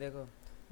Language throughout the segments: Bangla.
দেখো,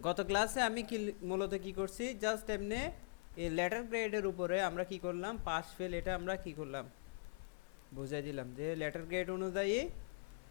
গত ক্লাসে আমি কি মূলত কি করছি, জাস্ট এমনি এই লেটার গ্রেডের উপরে আমরা কি করলাম, পাস ফেল এটা আমরা কি করলাম বুঝাই দিলাম যে লেটার গ্রেড অনুযায়ী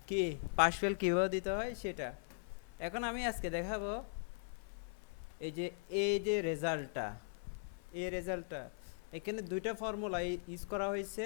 কি পাস ফেল কীভাবে দিতে হয় সেটা। এখন আমি আজকে দেখাবো এই যে রেজাল্টটা, এই রেজাল্টটা এখানে দুইটা ফর্মুলা ইউজ করা হয়েছে।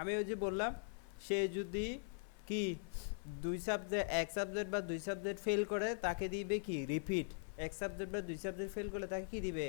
আমি ওই যে বললাম, সে যদি কি এক সাবজেক্ট বা দুই সাবজেক্ট ফেল করে তাকে দিবে কি রিপিট। এক সাবজেক্ট বা দুই সাবজেক্ট ফেল করলে তাকে কি দিবে,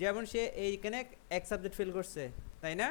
যেমন সে এইখানে এক সাবজেক্ট ফেল করছে তাই না,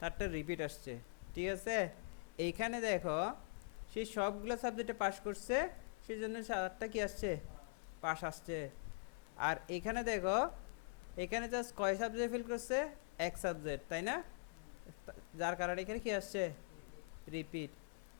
তারটা রিপিট আসছে। ঠিক আছে, এইখানে দেখো সে সবগুলো সাবজেক্টে পাস করছে, সেই জন্য সাতটা কি আসছে, পাস আসছে। আর এখানে দেখো, এখানে জাস্ট কয় সাবজেক্ট ফেল করছে, এক সাবজেক্ট তাই না, যার কারণে এখানে কি আসছে রিপিট।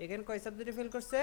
এখানে কয় সাবজেক্টে ফেল করছে,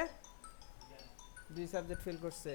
দুই সাবজেক্ট ফেল করছে।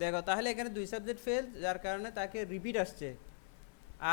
দেখো তাহলে এখানে দুই সাবজেক্ট ফেল, যার কারণে তাকে রিপিট আসছে।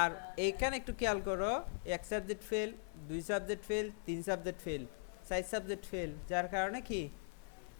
আর এইখানে একটু খেয়াল করো, এক সাবজেক্ট ফেল, দুই সাবজেক্ট ফেল, তিন সাবজেক্ট ফেল, চার সাবজেক্ট ফেল, যার কারণে কি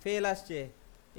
ফেল আসছে।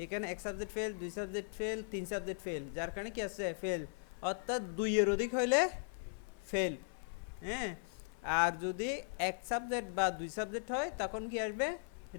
এখানে এক সাবজেক্ট ফেল, দুই সাবজেক্ট ফেল, তিন সাবজেক্ট ফেল, যার কারণে কি আসছে ফেল, অর্থাৎ দুইয়ের অধিক হইলে ফেল। হ্যাঁ, আর যদি এক সাবজেক্ট বা দুই সাবজেক্ট হয় তখন কি আসবে,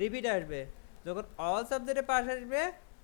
রিপিট আসবে। যখন অল সাবজেক্টে পাস আসবে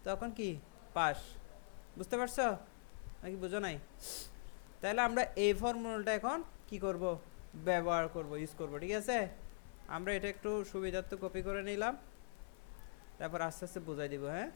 তখন কি পাস। বুঝতে পারছো নাকি বুঝো নাই? তাহলে আমরা এই ফর্মুলাটা এখন কি করব, ব্যবহার করব, ইউজ করব। ঠিক আছে, আমরা এটা একটু সুবিধার্থে কপি করে নিলাম, তারপর আস্তে আস্তে বোঝাই দিব। হ্যাঁ,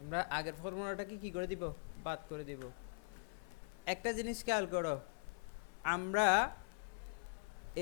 আমরা আগের ফর্মুলাটাকে কি করে দিব, বাদ করে দিব। একটা জিনিস খেয়াল করো, আমরা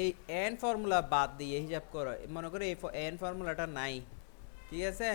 এই এন ফর্মুলা বাদ দিয়ে হিসাব করো, মনে করো এই এন ফর্মুলাটা নাই। ঠিক আছে,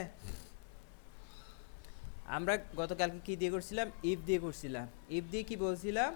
আমরা গতকালকে কি দিয়ে করছিলাম, ইফ দিয়ে করছিলাম। ইফ দিয়ে কি বলছিলাম,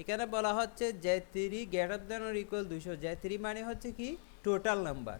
এখানে বলা হচ্ছে যে 3 গ্রেটার দ্যান অর ইকুয়াল 200, যে 3 মানে হচ্ছে কি টোটাল নাম্বার।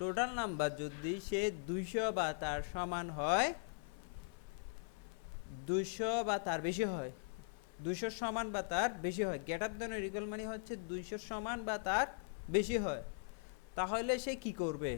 টোটাল নাম্বার যদি সে 200 বা তার সমান হয়, 200 বা তার বেশি হয়, 200 সমান বা তার বেশি হয়, গ্রেটার দ্যান অর ইকুয়াল মানে হচ্ছে 200 সমান বা তার বেশি হয়, তাহলে সে কি করবে,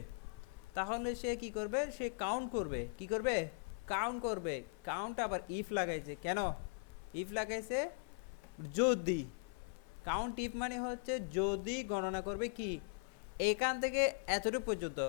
তাহলে সে কি করবে, সে কাউন্ট করবে। কি করবে, কাউন্ট করবে। কাউন্ট আবার ইফ লাগাইছে কেন, ইফ লাগাইছে যদি, কাউন্ট ইফ মানে হচ্ছে যদি গণনা করবে কি এখান থেকে এতটুকু পর্যন্ত,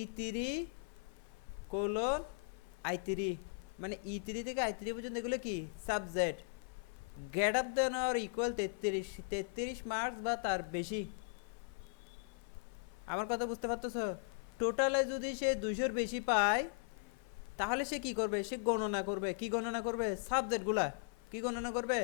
ই3 কোলন i3, মানে ই3 থেকে i3 পর্যন্ত এগুলো কি subject, greater than or equal 33, 33 marks বা তার বেশি। আমার কথা বুঝতে পারতেছো? টোটালে যদি সে 200-র বেশি পায় তাহলে সে কি করবে, সে গণনা করবে। কি গণনা করবে, সাবজেক্টগুলা। কি গণনা করবে,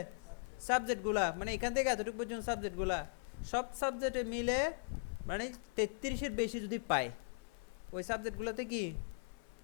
সাবজেক্টগুলা, মানে এখান থেকে এতটুকু পর্যন্ত সাবজেক্টগুলা, সব সাবজেক্টে মিলে মানে 33-এর বেশি যদি পায়, ওই সাবজেক্টগুলোতে কি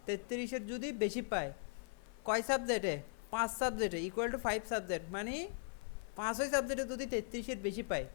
33-এর যদি বেশি পায়, কয় সাবজেক্টে, 5 সাবজেক্টে ইকুয়াল টু 5 সাবজেক্ট, মানে 5 সাবজেক্টে যদি 33-এর বেশি পায়,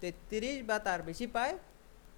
33 বা তার বেশি পায়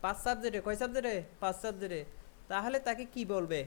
5 সাবজেক্টে, কয় সাবজেক্টে, 5 সাবজেক্টে, তাহলে তাকে কি বলবে,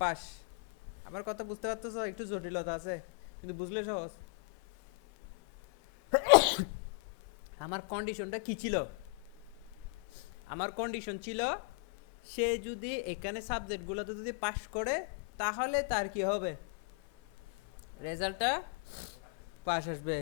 পাস। আমার কথা বুঝতে পারতেছো? একটু জটিলতা আছে কিন্তু বুঝলে সহজ। আমার কন্ডিশনটা কি ছিল, আমার কন্ডিশন ছিল সে যদি এখানে সাবজেক্টগুলোতে যদি পাস করে তাহলে তার কি হবে, রেজাল্টটা পাস আসবে।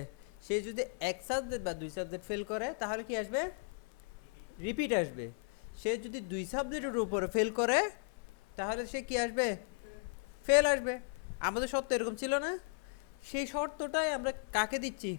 সে যদি এক সাবজেক্ট বা দুই সাবজেক্ট ফেল করে তাহলে কি আসবে, রিপিট আসবে। সে যদি দুই সাবজেক্টের উপরে ফেল করে তাহলে সে কি আসবে, ফেল আসবে। আমাদের শর্ত এরকম ছিল না, সেই শর্তটাই আমরা কাকে দিচ্ছি,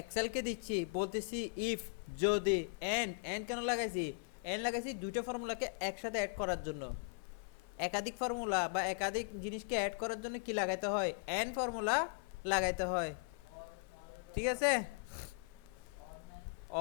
এক্সেলকে দিচ্ছি। বলতেছি ইফ যদি এন, এন কেন লাগাইছি, এন লাগাইছি দুইটা ফর্মুলাকে একসাথে অ্যাড করার জন্য। একাধিক ফর্মুলা বা একাধিক জিনিসকে অ্যাড করার জন্য কি লাগাইতে হয়, এন ফর্মুলা লাগাইতে হয়। ঠিক আছে,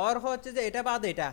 অর হচ্ছে যে এটা বাদ এটা,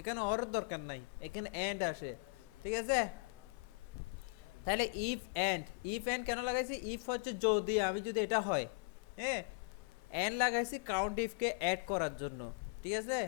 এখানে অর দরকার নাই, এখানে এন্ড আসে। ঠিক আছে, তাহলে ইফ এন্ড, ইফ এন্ড কেন লাগাইছি, ইফ হচ্ছে যদি, আমি যদি এটা হয়, হ্যাঁ, এন লাগাইছি কাউন্ট ইফকে অ্যাড করার জন্য। ঠিক আছে,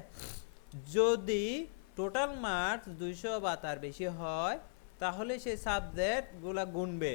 যদি টোটাল মার্কস 200 বা তার বেশি হয় তাহলে সে সাবজেক্টগুলা গুনবে,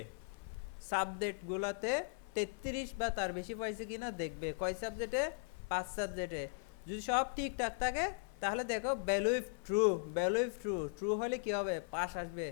সাবজেক্টগুলাতে 33 বা তার বেশি পাইছে কিনা দেখবে। কয় সাবজেক্টে, 5 সাবজেক্টে। যদি সব ঠিকঠাক থাকে তাহলে দেখো value if true, value if true, true হলে কি হবে, পাস আসবে।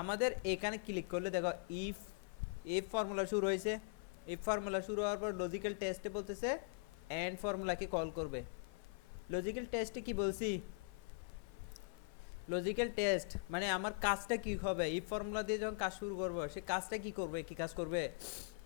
আমাদের এখানে ক্লিক করলে দেখো ইফ ইফ ফর্মুলা শুরু হয়েছে। ইফ ফর্মুলা শুরু হওয়ার পর লজিক্যাল টেস্টে বলতেছে এন্ড ফর্মুলাকে কল করবে। লজিক্যাল টেস্টে কি বলছি, লজিক্যাল টেস্ট মানে আমার কাজটা কি হবে, ইফ ফর্মুলা দিয়ে যখন কাজ শুরু করবো সে কাজটা কি করবে, কি কাজ করবে,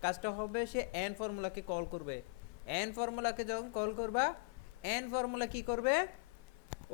কাজটা হবে সে এন্ড ফর্মুলাকে কল করবে। এন্ড ফর্মুলাকে যখন কল করবা এন্ড ফর্মুলা কি করবে,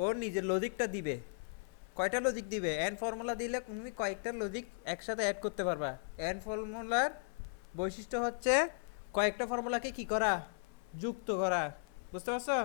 ওর নিজের লজিকটা দিবে। কয়টা লজিক দিবে, এন্ড ফর্মুলা দিলে তুমি কয়েকটা লজিক একসাথে অ্যাড করতে পারবা। এন্ড ফর্মুলার বৈশিষ্ট্য হচ্ছে কয়েকটা ফর্মুলাকে কি করা, যুক্ত করা। বুঝতে পারছো?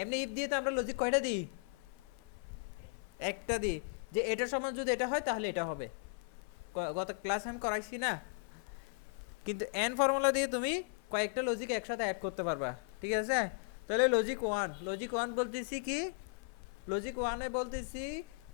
এমনি ইফ দিয়ে তো আমরা লজিক কয়টা দিই, একটা দিই, যে এটার সমান যদি এটা হয় তাহলে এটা হবে। গত ক্লাস আমি করাইছি না, কিন্তু এন ফর্মুলা দিয়ে তুমি কয়েকটা লজিক একসাথে অ্যাড করতে পারবা। ঠিক আছে, তাহলে লজিক ওয়ান, লজিক ওয়ান বলতেছি কি, লজিক ওয়ানে বলতেছি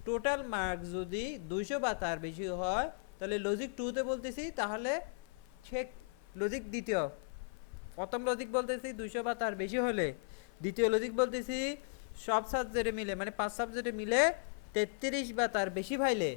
টোটাল মার্ক যদি 200 বা তার বেশি হয়, তাহলে লজিক টুতে বলতেছি তাহলে সে লজিক দ্বিতীয়, প্রথম লজিক বলতেছি 200 বা তার বেশি হলে, দ্বিতীয় লজিক বলতেছি সব সাবজেক্টে মিলে মানে 5 সাবজেক্টে মিলে 33 বা তার বেশি পাইলে,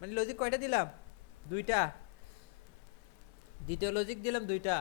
মানে লজিক কয়টা দিলাম, দুইটা, দ্বিতীয় লজিক দিলাম দুইটা।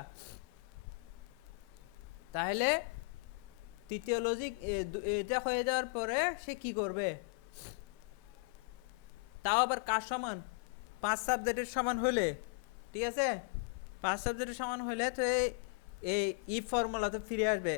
তাহলে তৃতীয় লজিক এটা হয়ে যাওয়ার পরে সে কি করবে, তাও আবার কার সমান, 5 সাবজেক্টের সমান হলে। ঠিক আছে, 5 সাবজেক্টের সমান হলে তো এই ইফ ফর্মুলাতে ফিরে আসবে।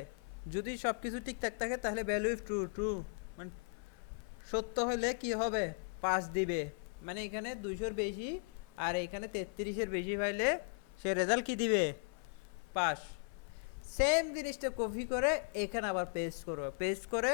যদি সব কিছু ঠিকঠাক থাকে তাহলে ভ্যালু ইফ ট্রু, ট্রু মানে সত্য হলে কি হবে, 5 দিবে। মানে এখানে 200-র বেশি আর এখানে 33-এর বেশি পাইলে সে রেজাল্ট কি দিবে, পাস। সেম জিনিসটা কপি করে এখানে আবার পেস্ট করবে, পেস্ট করে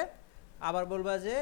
আবার বলবা যে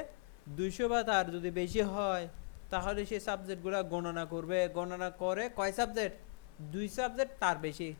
200 বা তার যদি বেশি হয় তাহলে সে সাবজেক্টগুলো গণনা করবে, গণনা করে কয় সাবজেক্ট, 2 সাবজেক্ট তার বেশি,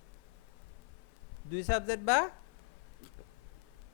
2 সাবজেক্ট বা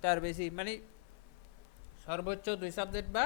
তার বেশি, মানে সর্বোচ্চ 2 সাবজেক্ট বা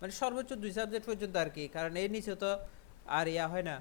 মানে সর্বোচ্চ 2 সাবজেক্ট পর্যন্ত আর কি, কারণ এর নিচে তো আর ইয়া হয় না।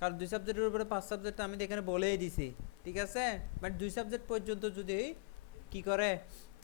কারণ 2 সাবজেক্টের উপরে 5 সাবজেক্ট আমি এখানে বলেই দিছি। ঠিক আছে, মানে 2 সাবজেক্ট পর্যন্ত যদি কি করে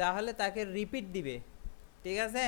তাহলে তাকে রিপিট দিবে। ঠিক আছে,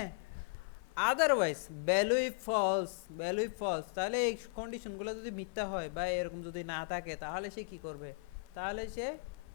otherwise value if false, value if false তাহলে এই কন্ডিশনগুলো যদি মিথ্যা হয় বা এরকম যদি না থাকে তাহলে সে কি করবে, তাহলে সে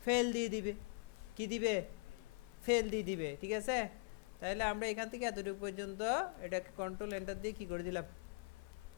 ফেল দিয়ে দিবে। কি দিবে, ফেল দিয়ে দিবে। ঠিক আছে, তাহলে আমরা এখান থেকে এতটুকু পর্যন্ত এটাকে কন্ট্রোল এন্টার দিয়ে কি করে দিলাম,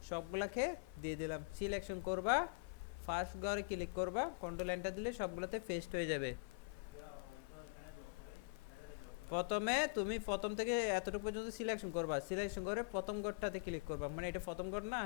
সবগুলাকে দিয়ে দিলাম। সিলেকশন করবা, ফার্স্ট ঘরে ক্লিক করবা, কন্ট্রোল এন্টার দিলে সবগুলোতে পেস্ট হয়ে যাবে। প্রথমে তুমি প্রথম থেকে এতটুকু পর্যন্ত সিলেকশন করবা, সিলেকশন করে প্রথম ঘরটাতে ক্লিক করবা, মানে এটা প্রথম ঘর না,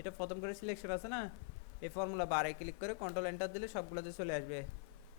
এটা প্রথম ঘরে সিলেকশন আছে না, এই ফর্মুলা বারে ক্লিক করে কন্ট্রোল এন্টার দিলে সবগুলোতে চলে আসবে।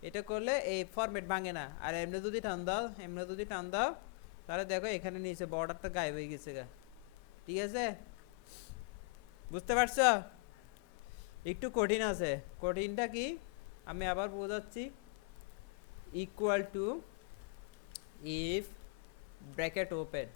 এটা করলে এই ফরম্যাট ভাঙে না। আর এমনি যদি টান দাও, এমনি যদি টান দাও তাহলে দেখো এখানে নিচে বর্ডারটা গায়েব হয়ে গেছে গা। ঠিক আছে, বুঝতে পারছো? একটু কঠিন আছে, কঠিনটা কি আমি আবার বোঝাচ্ছি। Equal to if bracket open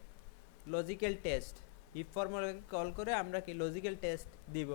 logical test, if ফর্মুলাকে কল করে আমরা কি লজিক্যাল টেস্ট দিব।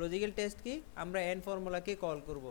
লজিক্যাল টেস্ট কি, আমরা এন ফর্মুলাকে কল করব।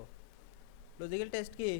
লজিক্যাল টেস্ট কি,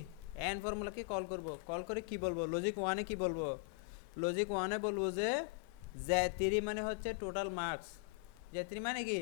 এন ফর্মুলাকে কল করব, কল করে কি বলবো, লজিক ওয়ানে কি বলবো, লজিক ওয়ানে বলবো যে Z3 মানে হচ্ছে টোটাল মার্কস, Z3 মানে কি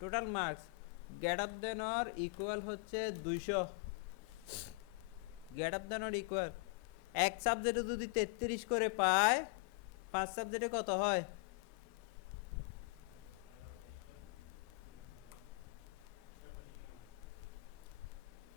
total marks, greater than or equal হচ্ছে 200, গ্রেটার দেন অর ইকুয়াল, এক সাবজেক্টে যদি 33 করে পায় 5 সাবজেক্টে কত হয়,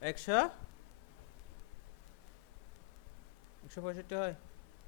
165 হয়।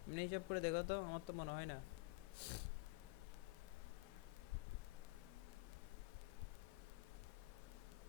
এমনি হিসাব করে দেখো তো, আমার তো মনে হয় না।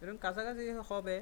এরকম কাছাকাছি হবে,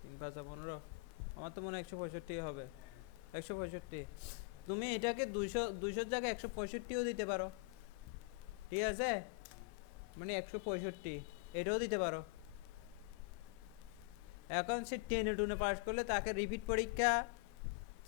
3 5 15, আমার তো মনে হয় 165 হবে, 165। তুমি এটাকে 200 জায়গায় 165ও দিতে পারো। ঠিক আছে, মানে 165 এটাও দিতে পারো। এখন সে টেনে টুনে পাস করলে তাকে রিপিট পরীক্ষা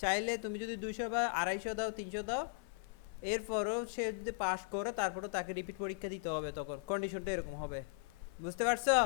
চাইলে তুমি যদি 200 বা 250 দাও, 300 দাও, এরপরও সে যদি পাস করে তারপরও তাকে রিপিট পরীক্ষা দিতে হবে, তখন কন্ডিশনটা এরকম হবে। বুঝতে পারছো?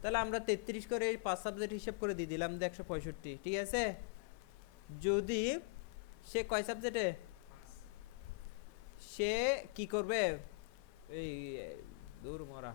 তাহলে আমরা 33 করে এই 5 সাবজেক্ট হিসেব করে দিয়ে দিলাম 165। ঠিক আছে, যদি সে কয় সাবজেক্টে, সে কি করবে, এই দূর মরা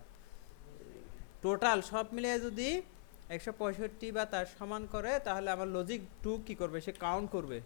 টোটাল সব মিলিয়ে যদি 165 বা তার সমান করে, তাহলে আমার লজিক 2 কি করবে, সে কাউন্ট করবে।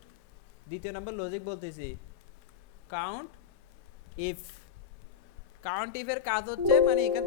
দ্বিতীয় নাম্বার লজিক বলতেছি, কাউন্ট ইফ। কাউন্ট ইফের কাজ হচ্ছে মানে এখান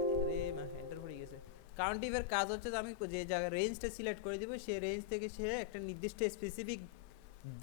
এন্টার হয়ে গেছে। কাউন্ট ইফের কাজ হচ্ছে যে আমি যে জায়গায় রেঞ্জটা সিলেক্ট করে দিব, সেই রেঞ্জ থেকে সে একটা নির্দিষ্ট স্পেসিফিক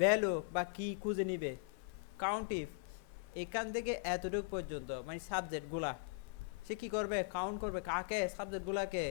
ভ্যালু বা কি খুঁজে নিবে। কাউন্ট ইফ এখান থেকে এতটুকু পর্যন্ত মানে সাবজেক্টগুলা সে কি করবে, কাউন্ট করবে। কাকে? সাবজেক্টগুলাকে।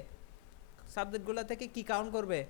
সাবজেক্টগুলা থেকে কি কাউন্ট করবে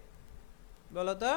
বলো তো?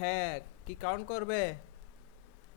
হ্যাঁ, কি কাউন্ট করবে?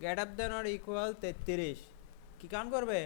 গ্রেটার দেন অর ইকুয়াল 33 কি কাউন্ট করবে?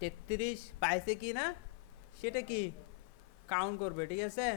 33 পাইছে কি না সেটা কি কাউন্ট করবে। ঠিক আছে,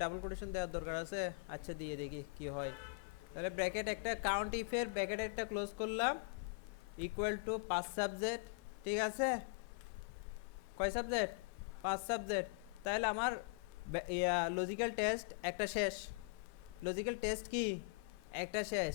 ডাবল কোটেশন দেওয়ার দরকার আছে। আচ্ছা দিয়ে দেখি কি হয়। তাহলে ব্র্যাকেট একটা কাউন্ট ইফের ব্র্যাকেট একটা ক্লোজ করলাম, ইকুয়াল টু 5 সাবজেক্ট। ঠিক আছে, কয় সাবজেক্ট? 5 সাবজেক্ট। তাহলে আমার লজিক্যাল টেস্ট একটা শেষ। লজিক্যাল টেস্ট কি একটা শেষ।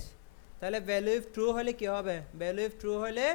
তাহলে ভ্যালু ইফ ট্রু হলে কি হবে? ভ্যালু ইফ ট্রু হলে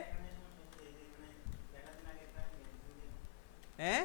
হ্যাঁ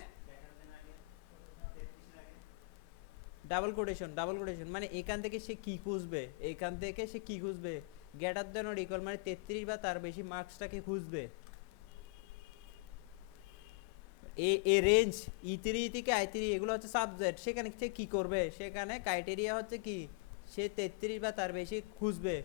ডাবল কোটেশন, ডাবল কোটেশন মানে এখান থেকে সে কি খুঁজবে, এখান থেকে সে কি খুঁজবে, গ্রেটার দেন অর ইকুয়াল মানে 33 বা তার বেশি মার্কসটাকে খুঁজবে। এ রেঞ্জ E3 থেকে I3 এগুলো হচ্ছে সাবজেক্ট। সেখানে সে কি করবে, সেখানে ক্রাইটেরিয়া হচ্ছে কি সে 33 বা তার বেশি খুঁজবে।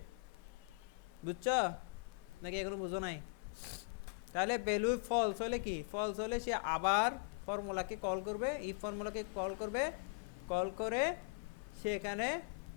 বুঝছো নাকি এখনো বুঝো নাই? তাহলে ভ্যালু ফলস হলে কি, ফলস হলে সে আবার ফর্মুলাকে কল করবে, এই ফর্মুলাকে কল করবে, কল করে সে এখানে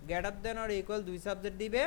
greater than or equal 2 subject দিবে,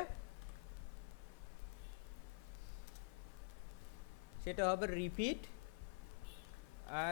সেটা হবে repeat,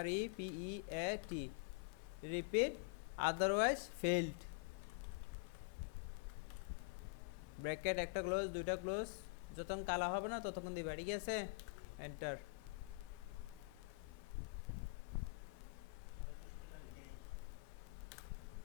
REPEAT, repeat, otherwise failed. Bracket একটা ক্লোজ, দুইটা ক্লোজ, যতক্ষণ কালা হবে না ততক্ষণ দিবা। ঠিক আছে, এন্টার।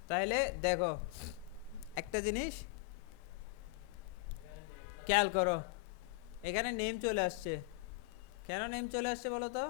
তাহলে দেখো একটা জিনিস খেয়াল করো, এখানে নেম চলে আসছে। কেন নেম চলে আসছে বলো তো?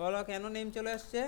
বলো কেন নেম চলে আসছে?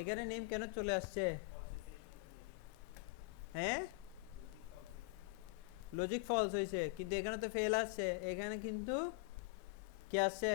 এখানে নেম কেন চলে আসছে? হ্যাঁ, লজিক ফলস হয়েছে, কিন্তু এখানে তো ফেল আসছে। এখানে কিন্তু কি আসছে?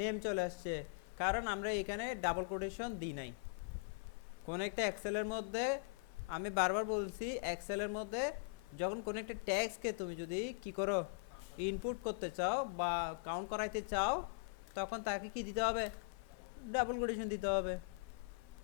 নেম চলে আসছে, কারণ আমরা এখানে ডাবল কোটেশন দিই নাই। কোন একটা এক্সেলের মধ্যে, আমি বারবার বলছি, এক্সেলের মধ্যে যখন কোন একটা ট্যাক্সকে তুমি যদি কি করো, ইনপুট করতে চাও বা কাউন্ট করাইতে চাও, তখন তাকে কি দিতে হবে? ডাবল কোটেশন দিতে হবে।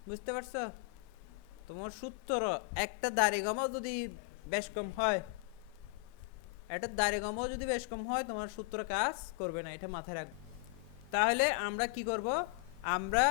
বুঝতে পারছো? তোমার সূত্র একটা দাড়িগমও যদি বেশ কম হয়, একটা দাড়িগমও যদি বেশ কম হয়, তোমার সূত্র কাজ করবে না, এটা মাথায় রাখবে। তাহলে আমরা কি করব, আমরা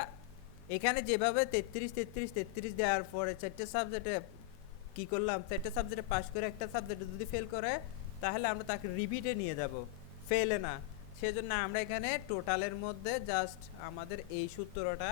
এখানে যেভাবে 33 33 33 দেওয়ার পরে চারটে সাবজেক্টে কি করলাম, চারটে সাবজেক্টে পাস করে একটা সাবজেক্টে যদি ফেল করে, তাহলে আমরা তাকে রিপিটে নিয়ে যাব, ফেলে না। সেজন্য আমরা এখানে টোটালের মধ্যে জাস্ট আমাদের এই সূত্রটা,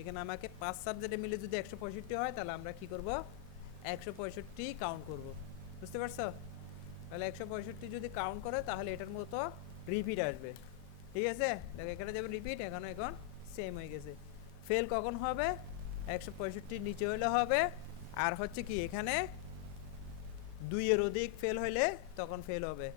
এখানে আমাকে 5 সাবজেক্টে মিলে যদি 165 হয়, তাহলে আমরা কি করব, 165 কাউন্ট করব। বুঝতে পারছো? তাহলে 165 যদি কাউন্ট করে, তাহলে এটার মতো রিপিট আসবে। ঠিক আছে, দেখো এখানে যেমন রিপিট, এখানে এখন সেম হয়ে গেছে। ফেল কখন হবে? 165 নিচে হলে হবে। আর হচ্ছে কি এখানে 2 এর অধিক ফেল হইলে তখন ফেল হবে।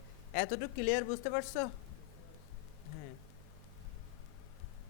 এতটুকু ক্লিয়ার? বুঝতে পারছো? হ্যাঁ।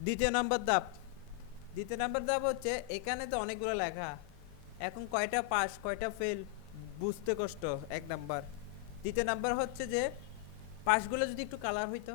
দ্বিতীয় নাম্বার ধাপ, দ্বিতীয় নাম্বার ধাপ হচ্ছে এখানে তো অনেকগুলো লেখা, এখন কয়টা পাস কয়টা ফেল বুঝতে কষ্ট, এক নাম্বার। দ্বিতীয় নাম্বার হচ্ছে যে পাসগুলো যদি একটু কালার হইতো,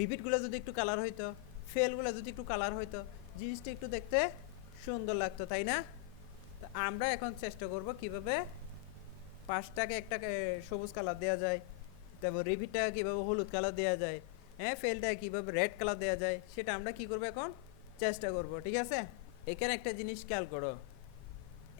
রিপিটগুলো যদি একটু কালার হইতো, ফেলগুলো যদি একটু কালার হইতো, জিনিসটা একটু দেখতে সুন্দর লাগতো, তাই না? তো আমরা এখন চেষ্টা করব কিভাবে পাঁচটাকে একটা সবুজ কালার দেওয়া যায়, তারপর রিপিটটাকে কীভাবে হলুদ কালার দেওয়া যায়, হ্যাঁ ফেলটাকে কীভাবে রেড কালার দেওয়া যায়, সেটা আমরা কি করব এখন চেষ্টা করব। ঠিক আছে, এখানে একটা জিনিস খেয়াল করো,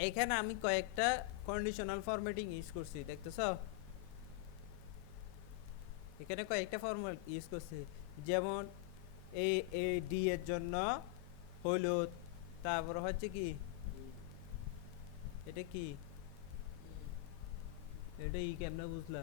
এখানে আমি কয়েকটা কন্ডিশনাল ফরম্যাটিং ইউজ করছি, দেখতেছ? এখানে কয়েকটা ফর্মুলা ইউজ করছি, যেমন এই এই ডি এর জন্য হলুদ, তারপর হচ্ছে কি এটা কি, এটা ই কেমনে বুঝলা,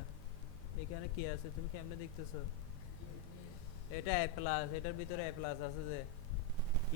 এখানে কি আছে তুমি কেমনে দেখতেছো, এটা এ প্লাস, এটার ভিতরে এ প্লাস আছে যে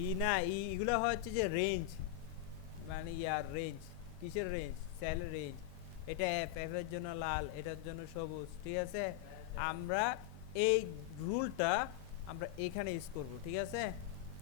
ই না, এগুলো হচ্ছে যে রেঞ্জ, মানে ইয়ার রেঞ্জ, কিসের রেঞ্জ, সেলের রেঞ্জ। এটা এফ, এফ এর জন্য লাল, এটার জন্য সবুজ, ঠিক আছে। আমরা এই রুলটা আমরা এখানে ইউজ করব, ঠিক আছে।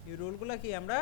এই রুলগুলো কি আমরা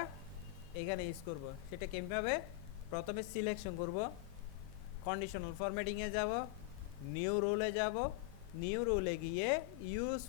এখানে ইউজ করব, সেটা কিভাবে, প্রথমে সিলেকশন করব, কন্ডিশনাল ফরম্যাটিংয়ে যাব, নিউ রুলে যাব, নিউ রুলে গিয়ে use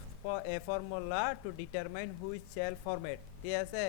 a formula to determine which cell format, ঠিক আছে।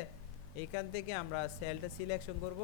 এখান থেকে আমরা সেলটা সিলেকশন করব,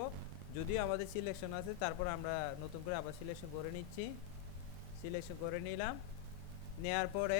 যদিও আমাদের সিলেকশন আছে, তারপর আমরা নতুন করে আবার সিলেকশন করে নিচ্ছি, সিলেকশন করে নিলাম। নেওয়ার পরে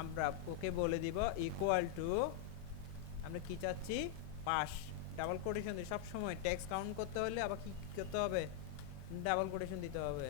আমরা ওকে বলে দিব ইকুয়াল টু, আমরা কি চাচ্ছি, পাস, ডাবল কোটেশন দিয়ে সবসময় ট্যাক্স কাউন্ট করতে হলে আবার কি করতে হবে, ডাবল কোটেশন দিতে হবে।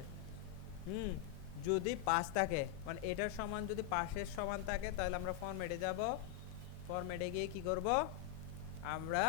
যদি পাস থাকে, মানে এটার সমান যদি পাশের সমান থাকে, তাহলে আমরা ফরম্যাটে যাব, ফরম্যাটে গিয়ে কি করব, আমরা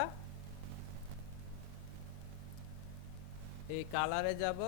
এই কালারে যাব,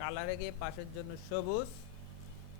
কালারে গিয়ে পাশের জন্য সবুজ,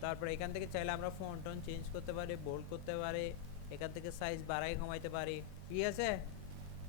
তারপর এখান থেকে চাইলে আমরা ফন্ট টোন চেঞ্জ করতে পারি, বোল্ড করতে পারি, এখান থেকে সাইজ বাড়াই কমাইতে পারি, ঠিক আছে।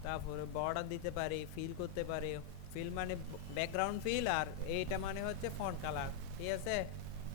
তারপরে বর্ডার দিতে পারি, ফিল করতে পারি, ফিল মানে ব্যাকগ্রাউন্ড ফিল, আর এইটা মানে হচ্ছে ফন্ট কালার, ঠিক আছে।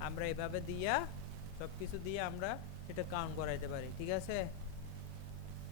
আমরা এভাবে দিয়া সব কিছু দিয়ে আমরা এটা কাউন্ট করাইতে পারি, ঠিক আছে।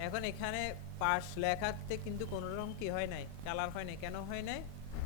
এখন এখানে পাস লেখাতে কিন্তু কোনো রকম কি হয় নাই, কালার হয় নাই, কেন হয় নাই,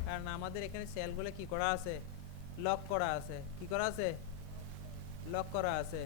কারণ আমাদের এখানে সেলগুলো কি করা আছে, লক করা আছে, কি করা আছে, লক করা আছে।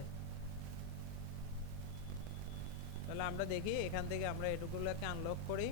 তাহলে আমরা দেখি এখান থেকে আমরা এটুকুগুলোকে আনলক করি,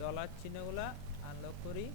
ডলার চিহ্নগুলা আনলক করি,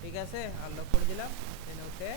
ঠিক আছে, আনলক করে দিলাম। ওকে,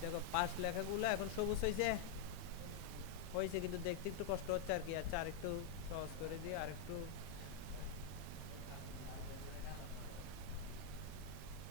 দেখো পাঁচ লেখাগুলো এখন সবুজ হয়েছে, হয়েছে, কিন্তু দেখতে একটু কষ্ট হচ্ছে আর কি। আচ্ছা, আর একটু সহজ করে দিই, আর একটু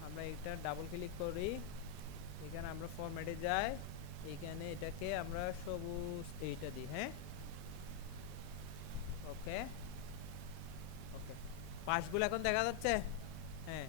আমরা এটা ডাবল ক্লিক করি, এখানে আমরা ফরম্যাটে যাই, এখানে এটাকে আমরা সবুজ এইটা দিই, হ্যাঁ, ওকে ওকে, পাশগুলো এখন দেখা যাচ্ছে, হ্যাঁ।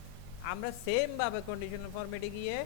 আমরা সেম ভাবে কন্ডিশনাল ফরম্যাটে গিয়ে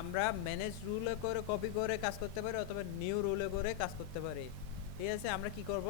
আমরা ম্যানেজ রুলে করে কপি করে কাজ করতে পারি, অথবা নিউ রুলে করে কাজ করতে পারি, ঠিক আছে। আমরা কি করব,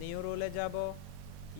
নিউ রুলে যাব,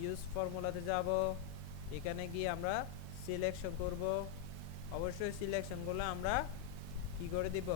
ইউজ ফর্মুলাতে যাব, এখানে গিয়ে আমরা সিলেকশন করব, অবশ্যই সিলেকশনগুলো আমরা কি করে দিব,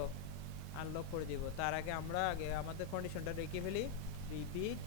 আনলক করে দিব। তার আগে আমরা আগে আমাদের কন্ডিশনটা লিখে ফেলি, রিপিট,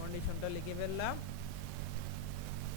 কন্ডিশনটা লিখে ফেললাম,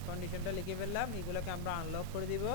কন্ডিশনটা লিখে ফেললাম, এগুলোকে আমরা আনলক করে দিব,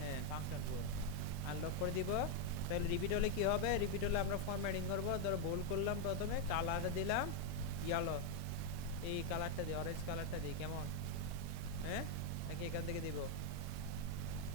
হ্যাঁ, ফাংশন কোড আনলক করে দিব। তাহলে রিপিট হলে কি হবে, রিপিট হলে আমরা ফরম্যাটিং করব, ধরো বোল্ড করলাম, প্রথমে কালার দিলাম ইয়েলো, এই কালারটা দিই, অরেঞ্জ কালারটা দিই, কেমন, হ্যাঁ, নাকি এখান থেকে দিব,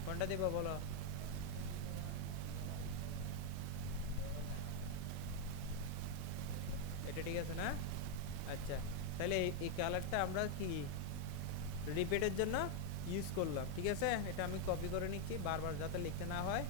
কোনটা দিব বলো, এটা ঠিক আছে না। আচ্ছা, তাহলে এই কালারটা আমরা কি রিপিটের জন্য ইউজ করলাম, ঠিক আছে। এটা আমি কপি করে নিচ্ছি বারবার যাতে লিখতে না হয়।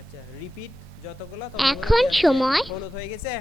আচ্ছা, রিপিট যতগুলো এখন সময় হলুদ হয়ে গেছে,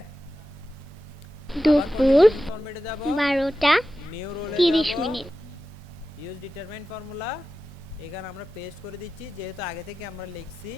দুপুর ফরম্যাটে যাব, 12টা নিউ রোলে 30 যাব, মিনিট। ইউজ ডিটারমাইন ফর্মুলা এখানে আমরা পেস্ট করে দিচ্ছি, যেহেতু আগে থেকে আমরা লিখছি।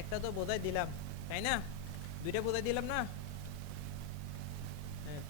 একটা তো বোঝাই দিলাম, তাই না, দুইটা বোঝাই দিলাম না,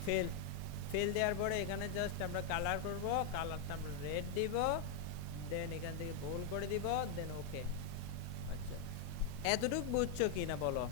ফেল, ফেল দেওয়ার পরে এখানে জাস্ট আমরা কালার করব, কালারটা আমরা রেড দিব, দেন এখান থেকে বোল্ড করে দিব, দেন ওকে। আচ্ছা, এতটুকু বুঝছো কি না বলো,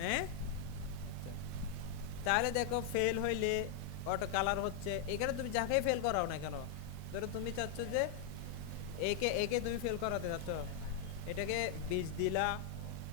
হ্যাঁ। তাহলে দেখো ফেল হইলে অটো কালার হচ্ছে, এখানে তুমি যাকেই ফেল করাও না কেন, ধরো তুমি চাচ্ছ যে একে একে তুমি ফেল করাতে চাচ্ছ, এটাকে 20 দিলা,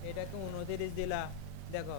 এটাকে 29 দিলা, দেখো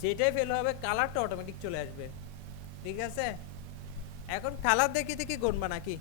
যেটাই ফেল হবে কালারটা অটোমেটিক চলে আসবে, ঠিক আছে। এখন কালার দেখে দেখে গুনবা নাকি,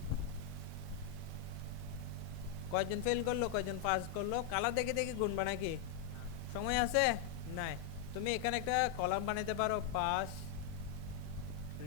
কয়জন ফেল করলো কয়জন পাস করলো, কালার দেখে দেখে গুনবা নাকি, সময় আছে নাই। তুমি এখানে একটা কলাম বানাইতে পারো, পাস,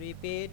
রিপিট,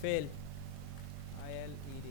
ফেল, ILED,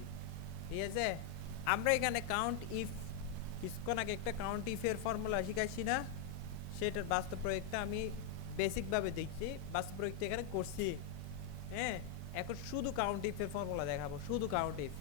ঠিক আছে? আমরা এখানে কাউন্ট ইফ কিছুক্ষণ আগে একটা কাউন্ট ইফের ফর্মুলা শিখাইছি না, সেটার বাস্তব প্রয়োগটা আমি বেসিকভাবে দেখছি, বাস্তব প্রয়োগটা এখানে করছি। হ্যাঁ, এখন শুধু কাউন্ট ইফের ফর্মুলা দেখাবো, শুধু কাউন্ট ইফ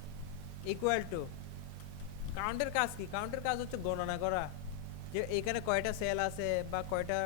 ইকুয়াল টু কাউন্টের কাজ কি? কাউন্টের কাজ হচ্ছে গণনা করা, যে এখানে কয়টা সেল আছে বা কয়টা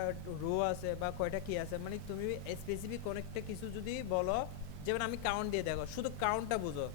রো আছে বা কয়টা কি আছে, মানে তুমি স্পেসিফিক কোন একটা কিছু যদি বলো, যেমন আমি কাউন্ট দিয়ে দেখো, শুধু কাউন্টটা বুঝো।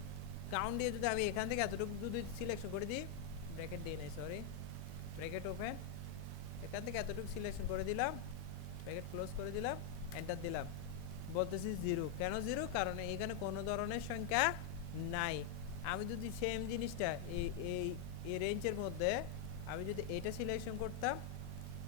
কাউন্ট দিয়ে যদি আমি এখান থেকে এতটুকু যদি সিলেকশন করে দিই, ব্র্যাকেট দিই নাই, সরি, ব্র্যাকেট ওপেন, এখান থেকে এতটুকু সিলেকশন করে দিলাম, ব্র্যাকেট ক্লোজ করে দিলাম, এন্টার দিলাম, বলতেছি জিরো। কেন জিরো? কারণ এখানে কোনো ধরনের সংখ্যা নাই। আমি যদি সেম জিনিসটা এই এই এই রেঞ্জের মধ্যে আমি যদি এটা সিলেকশন করতাম,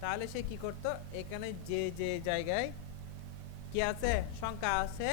তাহলে সে কি করতো, এখানে যে যে জায়গায় কি আছে সংখ্যা আছে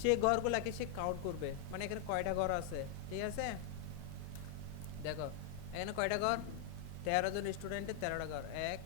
সে ঘরগুলাকে সে কাউন্ট করবে, মানে এখানে কয়টা ঘর আছে, ঠিক আছে? দেখো এখানে কয়টা ঘর, 13 জন স্টুডেন্টের 13টা ঘর, 1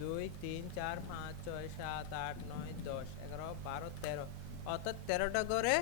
2 3 4 5 6 7 8 9 10 11 12 13, অর্থাৎ 13টা ঘরে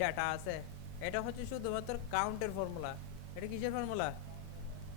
ডাটা আছে। এটা হচ্ছে শুধুমাত্র কাউন্টের ফর্মুলা। এটা কিসের ফর্মুলা?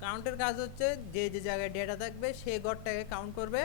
কাউন্টের কাজ হচ্ছে যে যে জায়গায় ডেটা থাকবে সেই ঘরটাকে কাউন্ট করবে,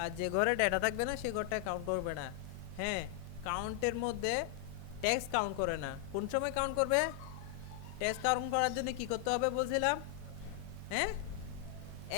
আর যে ঘরে ডেটা থাকবে না সেই ঘরটাকে কাউন্ট করবে না। হ্যাঁ, কাউন্টের মধ্যে টেক্সট কাউন্ট করে না। কোন সময় কাউন্ট করবে? টেক্সট কাউন্ট করার জন্য কি করতে হবে বলছিলাম? হ্যাঁ,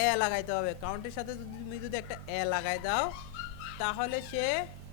এ লাগাইতে হবে। কাউন্টের সাথে তুমি যদি একটা এ লাগাই দাও, তাহলে সে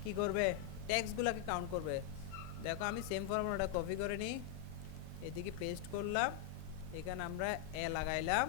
কি করবে? টেক্সটগুলোকে কাউন্ট করবে। দেখো আমি সেম ফর্মুলাটা কপি করে নিই, এদিকে পেস্ট করলাম, এখানে আমরা এ লাগাইলাম,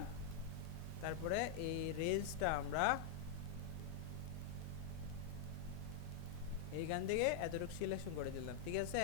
তারপরে এই রেঞ্জটা আমরা এইখান থেকে এতটুকু সিলেকশন করে দিলাম, ঠিক আছে?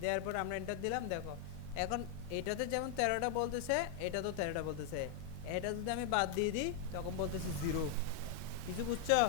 দেওয়ার পর আমরা এন্টার দিলাম। দেখো এখন এটাতে যেমন 13টা বলতেছে, এটা তো 13টা বলতেছে, এটা যদি আমি বাদ দিয়ে দিই তখন বলতেছে জিরো। কিছু বুঝছো?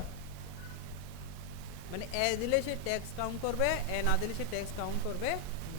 মানে এ দিলে সে ট্যাক্স কাউন্ট করবে, এ না দিলে সে ট্যাক্স কাউন্ট করবে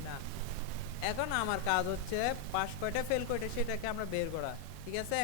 না। এখন আমার কাজ হচ্ছে পাস কয়টা ফেল কয়টা সেটাকে আমরা বের করা, ঠিক আছে?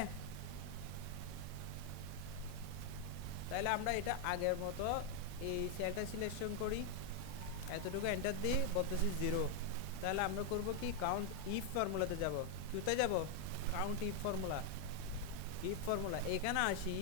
তাহলে আমরা এটা আগের মতো এই সেলটা সিলেকশন করি, এতটুকু এন্টার দিই, বলতেছি জিরো। তাহলে আমরা করব কি, কাউন্ট ইফ ফর্মুলাতে যাব। কোথায় যাব? Count if formula. If formula এখানে আসি,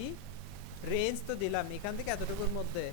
রেঞ্জ তো দিলাম, এখান থেকে এতটুকুর মধ্যে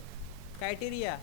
ক্রাইটেরিয়া,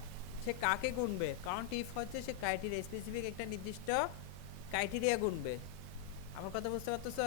সে কাকে গুনবে? কাউন্ট ইফ হচ্ছে সে ক্রাইটেরিয়া, স্পেসিফিক একটা নির্দিষ্ট ক্রাইটেরিয়া গুনবে। আমার কথা বুঝতে পারতেছ?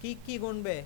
কি কি গুনবে?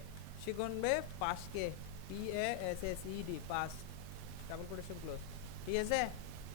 সে গুনবে পাসকে, PASSED, pass, double quotation close, ঠিক আছে?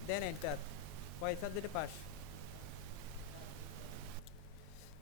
দেন এন্টার, কয় সাবজেক্টে পাস।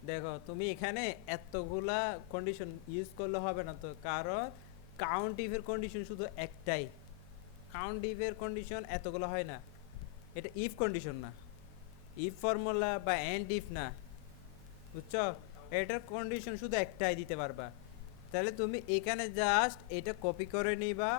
দেখো তুমি এখানে এতগুলা কন্ডিশন ইউজ করলে হবে না তো, কারণ কাউন্ট ইফের কন্ডিশন শুধু একটাই। কাউন্ট ইফের কন্ডিশন এতগুলো হয় না, এটা ইফ কন্ডিশন না, ইফ ফর্মুলা বা এন্ড ইফ না, বুঝছো? এটার কন্ডিশন শুধু একটাই দিতে পারবা। তাহলে তুমি এখানে জাস্ট এটা কপি করে নিবা,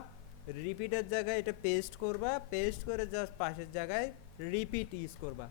রিপিটের জায়গায় এটা পেস্ট করবা, পেস্ট করে জাস্ট পাশের জায়গায় রিপিট ইউজ করবা।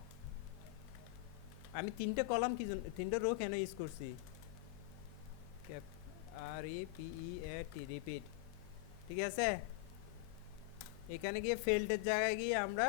আমি তিনটে কলাম কি জন্য, তিনটে রো কেন ইউজ করছি? REPEAT, রিপিট, ঠিক আছে? এখানে গিয়ে ফিল্ডের জায়গায় গিয়ে আমরা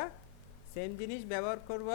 সেম জিনিস ব্যবহার করব,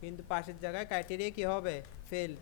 কিন্তু পাশের জায়গায় ক্রাইটেরিয়া কি হবে? ফিল্ড।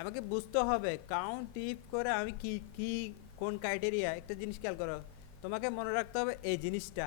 আমাকে বুঝতে হবে কাউন্ট ইফ করে আমি কি কি কোন ক্রাইটেরিয়া, একটা জিনিস খেয়াল করো, তোমাকে মনে রাখতে হবে এই জিনিসটা,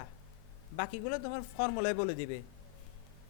বাকিগুলো তোমার ফর্মুলায় বলে দিবে,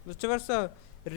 বুঝতে পারছো?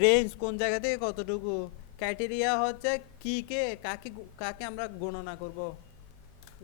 রেঞ্জ কোন জায়গা থেকে কতটুকু, ক্রাইটেরিয়া হচ্ছে কি কে কাকে কাকে আমরা গণনা করব,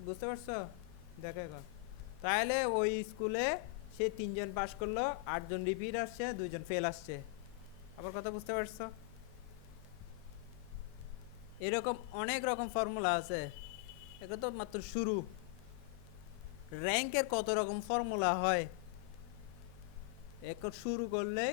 বুঝতে পারছো? দেখো এখন তাহলে ওই স্কুলে সে 3 জন পাস করলো, 8 জন রিপিট আসছে, 2 জন ফেল আসছে। আবার কথা বুঝতে পারছো? এরকম অনেক রকম ফর্মুলা আছে, এটা তো মাত্র শুরু। র্যাঙ্কের কত রকম ফর্মুলা হয়, এখন শুরু করলে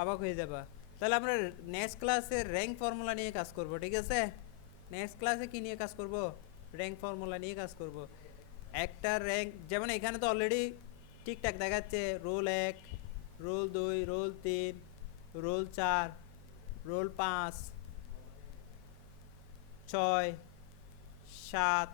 অবাক হয়ে যাবা। তাহলে আমরা নেক্সট ক্লাসে র্যাঙ্ক ফর্মুলা নিয়ে কাজ করব, ঠিক আছে? নেক্সট ক্লাসে কি নিয়ে কাজ করব? র্যাঙ্ক ফর্মুলা নিয়ে কাজ করব। একটা র্যাঙ্ক যেমন এখানে তো অলরেডি ঠিকঠাক দেখাচ্ছে, roll 1, roll 2, roll 3, roll 4, roll 5, 6, 7,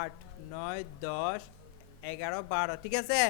8, 9, 10, 11, 12, ঠিক আছে?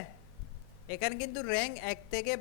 এখানে কিন্তু র্যাঙ্ক 1 থেকে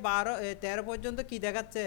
13 পর্যন্ত কি দেখাচ্ছে?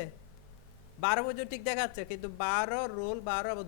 12 পর্যন্ত ঠিক দেখাচ্ছে, কিন্তু 12 রোল 12 আবার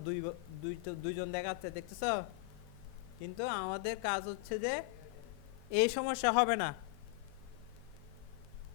দুইজন দেখাচ্ছে, দেখতেছো? কিন্তু আমাদের কাজ হচ্ছে যে এই সমস্যা হবে না,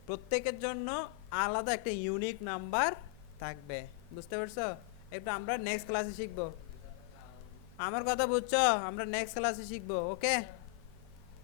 প্রত্যেকের জন্য আলাদা একটা ইউনিক নাম্বার থাকবে। বুঝতে পারছো? একটু আমরা নেক্সট ক্লাসে শিখবো। আমার কথা বুঝছো? আমরা নেক্সট ক্লাসে শিখবো। ওকে।